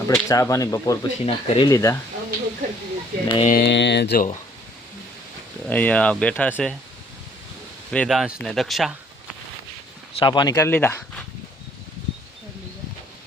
આપણે ચા પાણી બપોર પછીના કરી લીધા ને જો અહીંયા બેઠા છે વેદાંશ ને દક્ષા. ચા પાણી કરી લીધા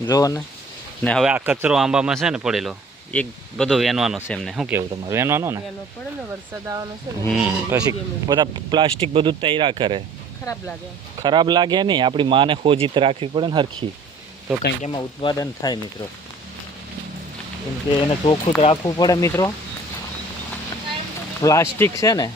જો ને હવે આ કચરો આંબામાં છે ને પડેલો એક બધો વેનવાનો છે એમને. શું કેવું તમારે વેનવાનો ને? પછી બધા પ્લાસ્ટિક બધું તૈયાર કરે, ખરાબ લાગે નહીં. આપણી માને ખોજીત રાખવી પડે ને હરખી, તો કંઈક એમાં ઉત્પાદન થાય મિત્રો. કેમ કે એને ચોખ્ખું જ રાખવું પડે મિત્રો. પ્લાસ્ટિક છે ને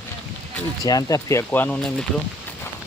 જ્યાં ત્યાં ફેંકવાનું ને મિત્રો.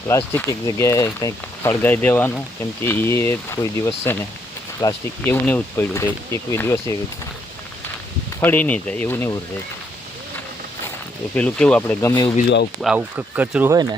પ્લાસ્ટિક એક જગ્યાએ કંઈક સળગાવી દેવાનું, કેમ કે એ કોઈ દિવસ છે ને પ્લાસ્ટિક એવું ને એવું જ પડ્યું રહે, એ કોઈ દિવસ એવું ફળી નહીં જાય, એવું ને એવું રહે. એ પેલું કેવું આપણે ગમે એવું બીજું આવું કચરું હોય ને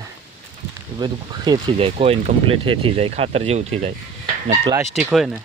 એ બધું હેથી જાય, કોઈને કમ્પ્લીટ હેથી જાય, ખાતર જેવું થઈ જાય. ને પ્લાસ્ટિક હોય ને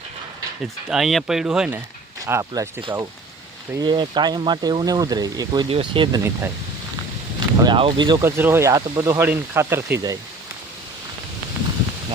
એ અહીંયા પડ્યું હોય ને આ પ્લાસ્ટિક આવું, તો એ કાયમ માટે એવું ને એવું જ રહે, એ કોઈ દિવસ હેદ નહીં થાય. હવે આવો બીજો કચરો હોય આ તો બધો હળીને ખાતર થઈ જાય.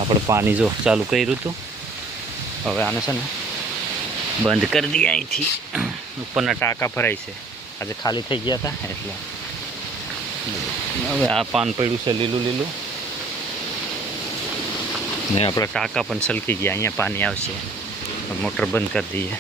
આપણે પાણી જો ચાલુ કર્યું હતું, હવે આને છે ને બંધ કરી દઈએ. અહીંથી ઉપરના ટાંકા ભરાય છે, આજે ખાલી થઈ ગયા હતા એટલે. હવે આ પાન પડ્યું છે લીલું લીલું ને આપણા ટાંકા પણ સલકી ગયા. અહીંયા પાણી આવશે, મોટર બંધ કરી દઈએ.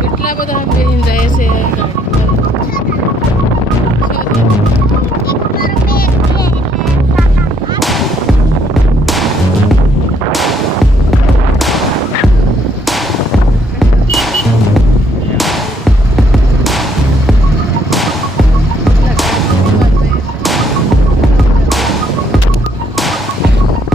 કેટલા બધા બેહીને જાય છે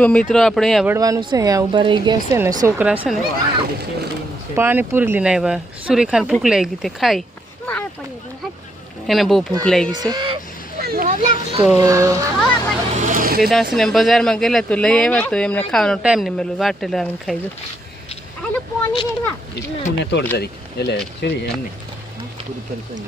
જો મિત્રો. આપણે અહીંયા વળવાનું છે, અહીંયા ઊભા રહી ગયા છે ને છોકરા છે ને પાણીપુરી લઈને આવ્યા. સુરેખાને ભૂખ લાગી ગઈ, તે ખાઈ, એને બહુ ભૂખ લાગી છે. તો વેદાંશને બજારમાં ગયેલા તો લઈ આવ્યા, તો એમને ખાવાનો ટાઈમ નહીં મળ્યો, વાટે લાવીને ખાઈ દો.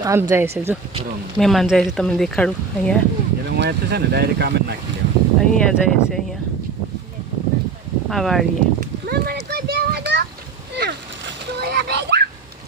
આમ જાય છે જો મહેમાન જાય છે, તમને દેખાડું. અહીંયા અહીંયા જાય છે, અહીંયા આ વાળીએ.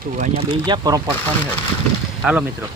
તું અહીંયા બેસી જા, પરમ પડવાની હોય. હાલો મિત્રો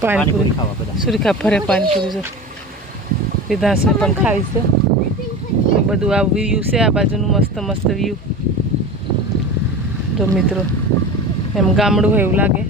પાણીપુરી ખાવા બધા. સુરેખા ફરે પાણીપુરી જો વિધાંશને પણ ખાઈ છે. બધું આ વ્યૂ છે, આ બાજુનું મસ્ત મસ્ત વ્યૂ. તો મિત્રો એમ ગામડું હોય એવું લાગે.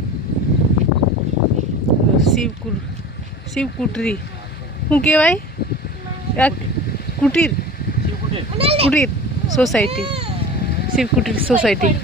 શિવકુટરી શું કહેવાય? કુટીર કુટીર સોસાયટી, શિવકુટીર સોસાયટી.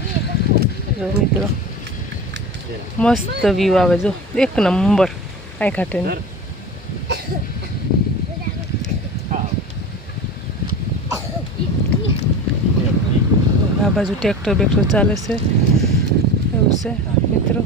જો મિત્રો મસ્ત વ્યૂ આવે જો, એક નંબર. કાંઈ ખાતે નહીં. આ બાજુ ટ્રેક્ટર બેક્ટર ચાલે છે એવું છે મિત્રો.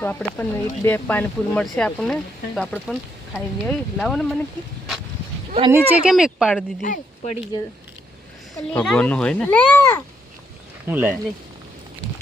તો આપણે પણ એક બે પાણીપુરી મળશે આપણને, તો આપણે પણ ખાઈ લઈએ. લાવો ને મને આ નીચે કેમ એક પાડી દીધી? પડી ગયો ભગવાનનું હોય ને. હું લે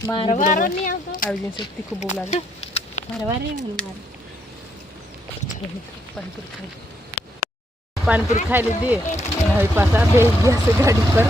મારો વારો નહીં આવતો. આવી જશે તીખું બહુ લાગે. મારો વારો પાણીપુરી ખાઈ લીધી. હવે પાછા બે ગયા છે ગાડી પર.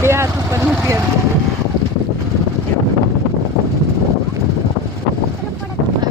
બે હાથ ઉપર નથી આવી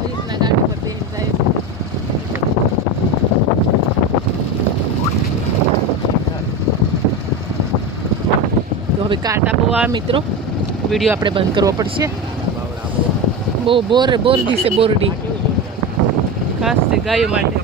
રીતના ગાડી પર બે જાય. તો હવે કાંટા બહુ આ મિત્રો, વિડીયો આપણે બંધ કરવો પડશે. બહુ બોરડી છે, બોરડી ખાસ છે ગાયો માટે.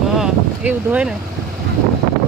હા એવું તો હોય ને.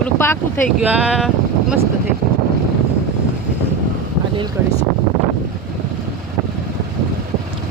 ઓલું પાકું થઈ ગયું, આ મસ્ત થઈ ગયું. આ લીલ કરી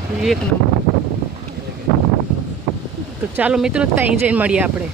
છે એક નંબર. તો ચાલો મિત્રો ત્યાં જઈને મળીએ આપણે.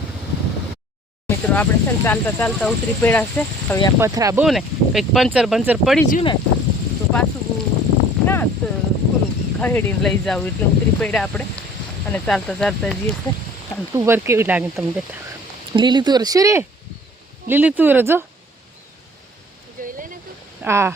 મિત્રો આપણે છે ને ચાલતા ચાલતા ઉતરી પડ્યા છે. હવે આ પથરા બહુ ને કંઈક પંચર પડી ગયું ને તો પાછું ના થોડું ખહેડીને લઈ જાવ એટલે ઉતરી પડ્યા આપણે અને ચાલતા ચાલતા જઈએ છે. અને તુવર કેવી લાગે તમને બેઠા? લીલી તુવર શું રે? લીલી તુવર જો હા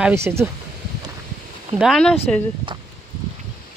આવી છે જો દાના છે જો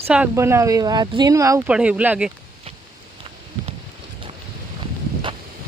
શાક બનાવે એવા હાથ વીનમાં આવવું પડે એવું લાગે.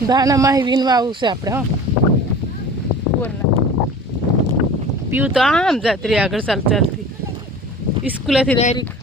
દાનામાં વીનમાં આવવું છે આપણે. હા તુવરના પીવું તો આમ જાતી રહી આગળ ચાલતી સ્કૂલેથી ડાયરેક્ટ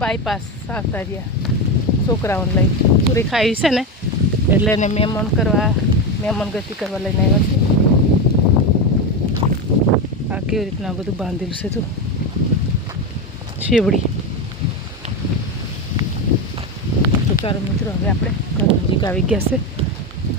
બાયપાસ આવતા રહ્યા છોકરાઓને લઈ. પૂરી ખાઈ છે ને એટલે એને મહેમાન ગતિ કરવા લઈને આવ્યા છે. આ કેવી રીતના બધું બાંધેલું છે તું શેવડી. તો ચાલો મિત્રો હવે આપણે ઘર નજીક આવી ગયા છે.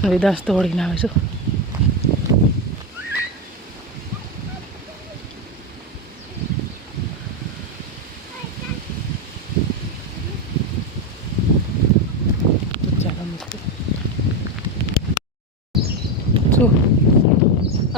હવે દાસ દોડીને આવે છે.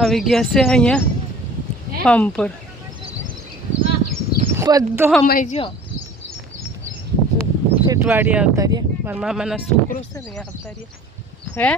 આવી ગયા છે અહીંયા ફાર્મ પર બધો અમાઈ ગયો. ખેતવાડી આવતા રહ્યા મારા મામાના છોકરો છે ને આવતા રહ્યા. હે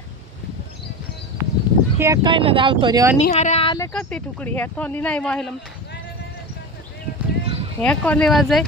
કઈ નથી આવતો રહ્યો. નિહારે આલે કરતી ટુકડી હે તો નહીં વાહેલમ હે કોણ લેવા જાય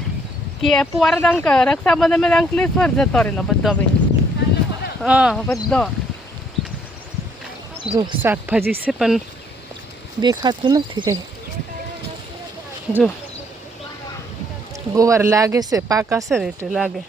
કે પુવારે અંક રક્ષાબંધન મેં અંકલેશ્વર જતો રહેલો બધો ભાઈ. હા બધો જો શાકભાજી છે પણ દેખાતું નથી કંઈ. જો ગોવાર લાગે છે પાકા છે ને એટલે લાગે.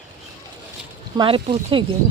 મારે પૂરું થઈ ગયું.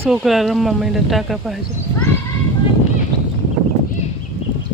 છોકરા રમવા માંડ્યા ટાંકા પાસે.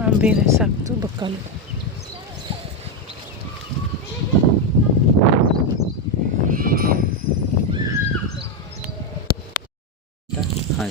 આંબીને શાક તો બકાલું. હા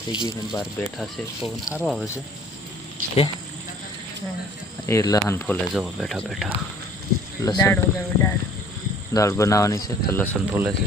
થઈ ગઈ ને બહાર બેઠા છે. પવન સારો આવે છે કે એ લહન ફોલે જો બેઠા બેઠા લસણ દાળ બનાવવાની છે તો લસણ ફોલે છે.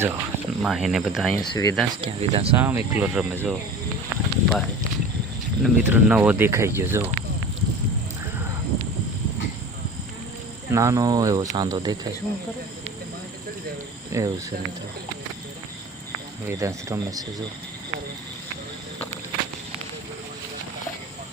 જો માહીને બધા અહીંયા છે. વેદાંશ ક્યાં? વેદાંશ આમ એકલો રમે જો પાસે. અને મિત્રો નવો દેખાઈ ગયો જો નાનો એવો સાંધો દેખાય છે એવું છે મિત્રો. વેદાંશ રમે છે જો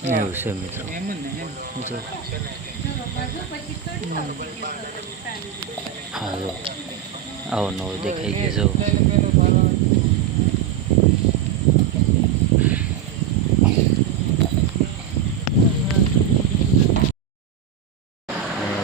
એવું છે મિત્રો. જો હા જો આવો નવો દેખાઈ ગયો જો.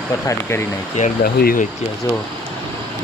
પથારી કરી નાખી અડધા હુઈ હોય ત્યાં જો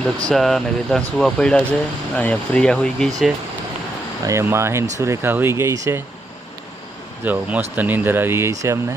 દક્ષા અને વેદાંત સુવા પડ્યા છે. અહીંયા પ્રિયા હોઈ ગઈ છે. અહીંયા માહિન સુરેખા હોઈ ગઈ છે. જો મસ્ત નીંદર આવી ગઈ છે અમને.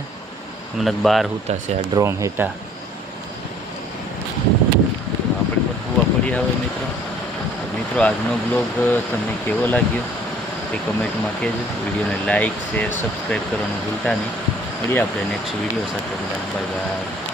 હમણાં બહાર સૂતા છે આ ડ્રોમ હેઠા. આપણે પણ સુવા પડ્યા હવે મિત્રો આજનો બ્લોગ તમને કેવો લાગ્યો તે કમેન્ટમાં કહેજો. વિડીયોને લાઇક શેર સબસ્ક્રાઈબ કરવાનું ભૂલતા નહીં. મળીએ આપણે નેક્સ્ટ વિડીયો સાથે. Bye bye.